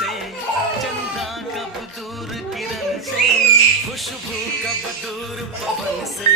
से, चंदा कब दूर किरण से, खुशबू कब दूर पवन से,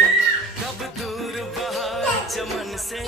कब दूर बहार चमन से।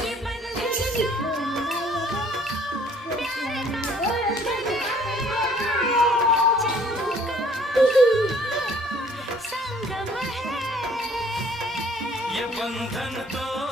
ये बंधन तो